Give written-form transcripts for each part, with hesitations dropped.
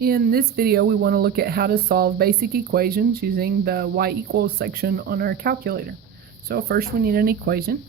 In this video, we want to look at how to solve basic equations using the y equals section on our calculator. So first we need an equation.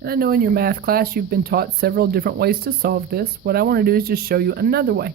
And I know in your math class you've been taught several different ways to solve this. What I want to do is just show you another way.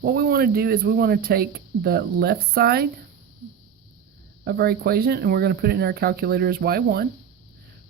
What we want to do is we want to take the left side of our equation and we're going to put it in our calculator as y1.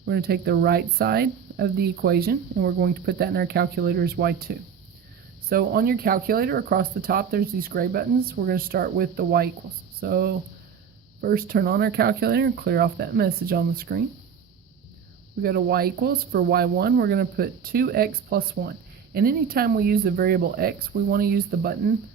We're going to take the right side of the equation and we're going to put that in our calculator as y2. So on your calculator across the top there's these gray buttons. We're going to start with the y equals. So first turn on our calculator and clear off that message on the screen. We go to y equals. For y1 we're going to put 2x plus 1. And anytime we use the variable x, we want to use the button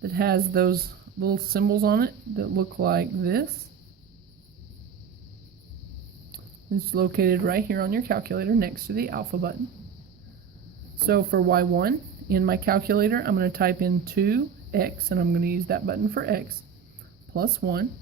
that has those little symbols on it that look like this. It's located right here on your calculator next to the alpha button. So for y1 in my calculator, I'm going to type in 2x, and I'm going to use that button for x, plus 1.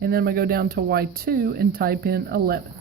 And then I'm going to go down to y2 and type in 11.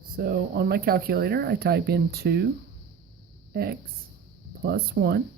So on my calculator, I type in 2x plus 1.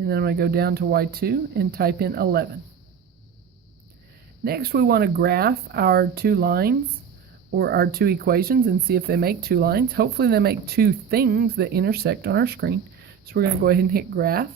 And then I'm going to go down to y2 and type in 11. Next, we want to graph our two lines or our two equations and see if they make two lines. Hopefully they make two things that intersect on our screen. So we're going to go ahead and hit graph.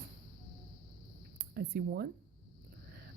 I see one.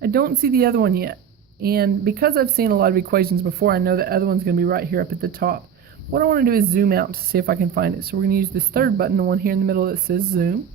I don't see the other one yet. And because I've seen a lot of equations before, I know the other one's going to be right here up at the top. What I want to do is zoom out to see if I can find it. So we're going to use this third button, the one here in the middle that says zoom.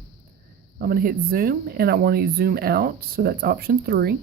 I'm going to hit zoom and I want to zoom out, so that's option 3.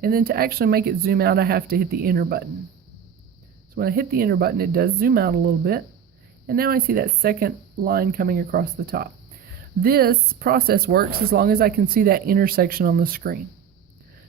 And then to actually make it zoom out, I have to hit the enter button. So when I hit the enter button, it does zoom out a little bit. And now I see that second line coming across the top. This process works as long as I can see that intersection on the screen.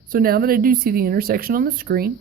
So now that I do see the intersection on the screen,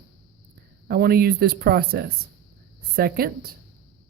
I want to use this process. Second,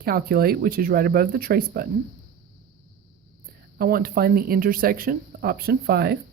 calculate, which is right above the trace button. I want to find the intersection, option 5.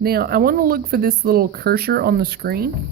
Now I want to look for this little cursor on the screen.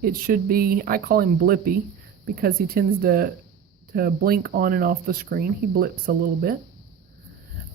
It should be, I call him Blippy because he tends to blink on and off the screen. He blips a little bit.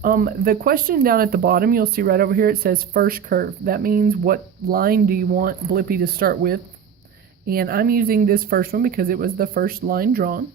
The question down at the bottom, you'll see right over here, it says first curve. That means what line do you want Blippy to start with? And I'm using this first one because it was the first line drawn.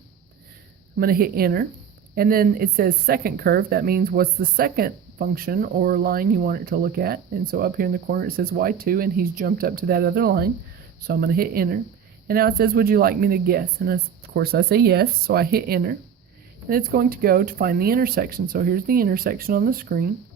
I'm going to hit enter. And then it says second curve. That means what's the second function or line you want it to look at. And so up here in the corner it says y2 and he's jumped up to that other line. So I'm going to hit enter. And now it says, would you like me to guess? And of course I say yes, so I hit enter. And it's going to go to find the intersection. So here's the intersection on the screen.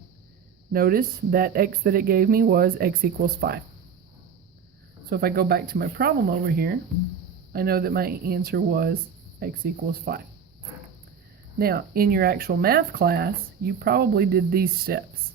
Notice that x that it gave me was x equals 5. So if I go back to my problem over here, I know that my answer was x equals 5. Now, in your actual math class, you probably did these steps.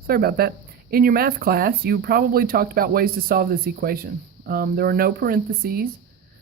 Sorry about that. In your math class, you probably talked about ways to solve this equation. There are no parentheses.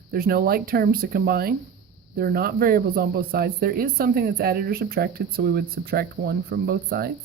There's no like terms to combine. There are not variables on both sides. There is something that's added or subtracted, so we would subtract 1 from both sides.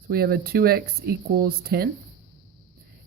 So we have a 2x equals 10.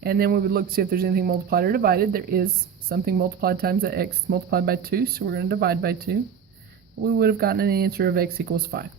And then we would look to see if there's anything multiplied or divided. There is something multiplied times that x is multiplied by 2, so we're going to divide by 2. We would have gotten an answer of x equals 5.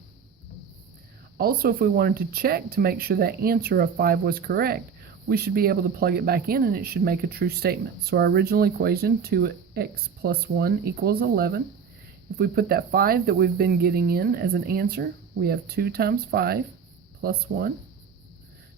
Also, if we wanted to check to make sure that answer of 5 was correct, we should be able to plug it back in and it should make a true statement. So our original equation, 2x plus 1 equals 11. If we put that 5 that we've been getting in as an answer, we have 2 times 5 plus 1.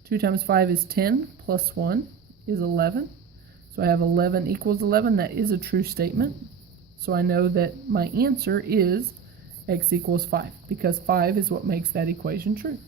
2 times 5 is 10 plus 1 is 11. So I have 11 equals 11. That is a true statement. So I know that my answer is x equals 5 because 5 is what makes that equation true.